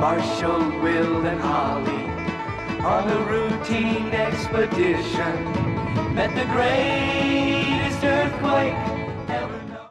Marshall, Will, and Holly on a routine expedition met the greatest earthquake ever known.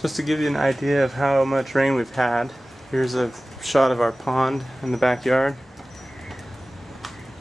Just to give you an idea of how much rain we've had, here's a shot of our pond in the backyard.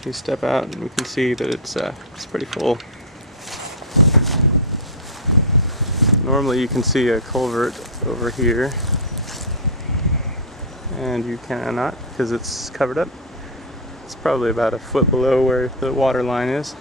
You step out and we can see that it's pretty full. Normally you can see a culvert over here, and you cannot because it's covered up. It's probably about a foot below where the water line is.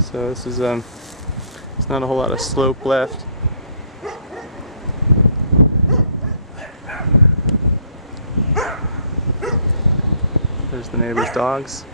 So this is there's not a whole lot of slope left. There's the neighbor's dogs.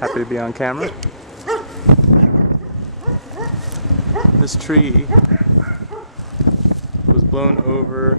Happy to be on camera. This tree was blown over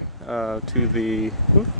to the,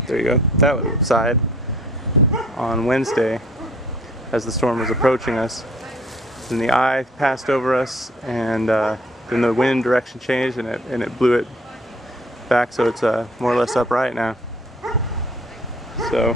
there you go, that side on Wednesday as the storm was approaching us. Then the eye passed over us, and then the wind direction changed and it blew it back, so it's more or less upright now. So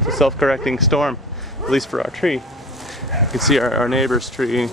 it's a self-correcting storm, at least for our tree. You can see our neighbor's tree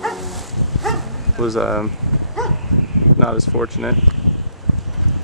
was not as fortunate.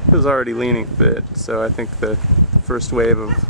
It was already leaning a bit, so I think the first wave of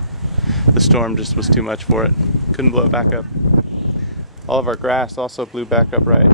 the storm just was too much for it. Couldn't blow it back up. All of our grass also blew back up right.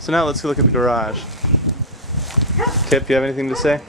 So now let's go look at the garage. Kip, do you have anything to say?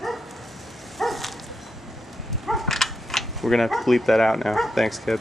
We're gonna have to bleep that out now. Thanks, Kip.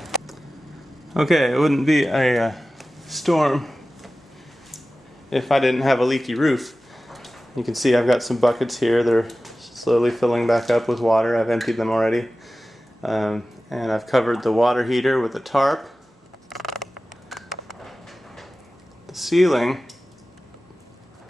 Okay, it wouldn't be a storm if I didn't have a leaky roof. You can see I've got some buckets here. They're slowly filling back up with water. I've emptied them already. And I've covered the water heater with a tarp. The ceiling,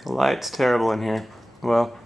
the light's terrible in here. Well,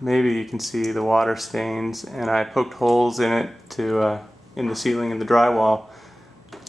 maybe you can see the water stains, and I poked holes in it in the ceiling and the drywall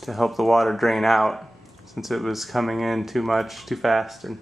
to help the water drain out, since it was coming in too much, too fast, and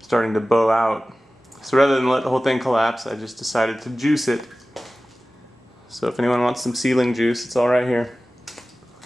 starting to bow out. So rather than let the whole thing collapse, I just decided to juice it. So if anyone wants some ceiling juice, it's all right here.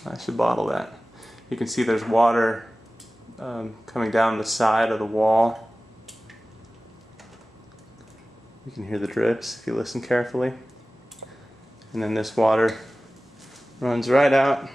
I should bottle that. You can see there's water coming down the side of the wall. You can hear the drips if you listen carefully. And then this water runs right out.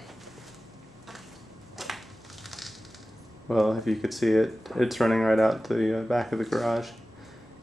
Well, if you could see it, it's running right out to the back of the garage,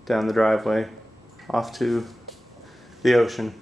down the driveway, off to the ocean,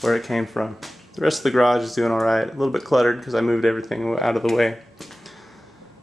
where it came from. The rest of the garage is doing alright, a little bit cluttered because I moved everything out of the way.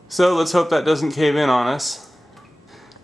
So let's hope that doesn't cave in on us.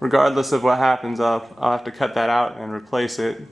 Regardless of what happens, I'll have to cut that out and replace it.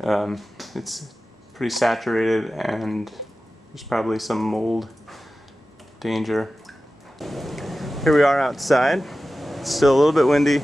It's pretty saturated and there's probably some mold danger. Here we are outside. It's still a little bit windy.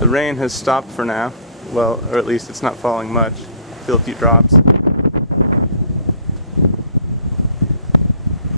The rain has stopped for now. Well, or at least it's not falling much. I feel a few drops.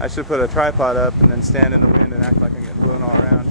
I should put a tripod up and then stand in the wind and act like I'm getting blown all around,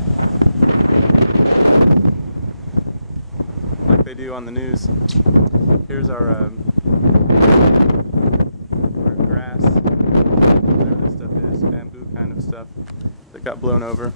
like they do on the news. Here's our grass, whatever this stuff is, bamboo kind of stuff that got blown over.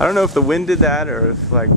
I don't know if the wind did that or if like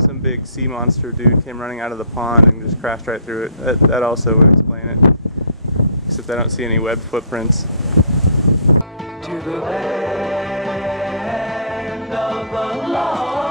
some big sea monster dude came running out of the pond and just crashed right through it. That also would explain it. Except I don't see any web footprints. To the land of the lost.